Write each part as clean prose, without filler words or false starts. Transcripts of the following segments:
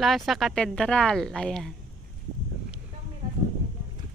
Plaza Cathedral. Ayan.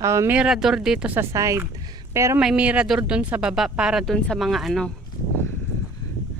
Oh, mirador dito sa side. Pero may mirador dun sa baba para dun sa mga ano,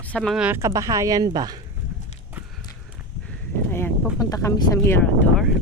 sa mga kabahayan ba. Ayan, pupunta kami sa mirador.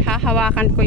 Hahawakan ko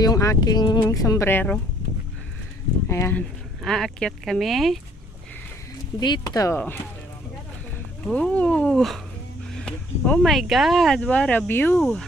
yung aking sombrero. Ayan, aakyat kami dito. Ooh. Oh my God, what a view.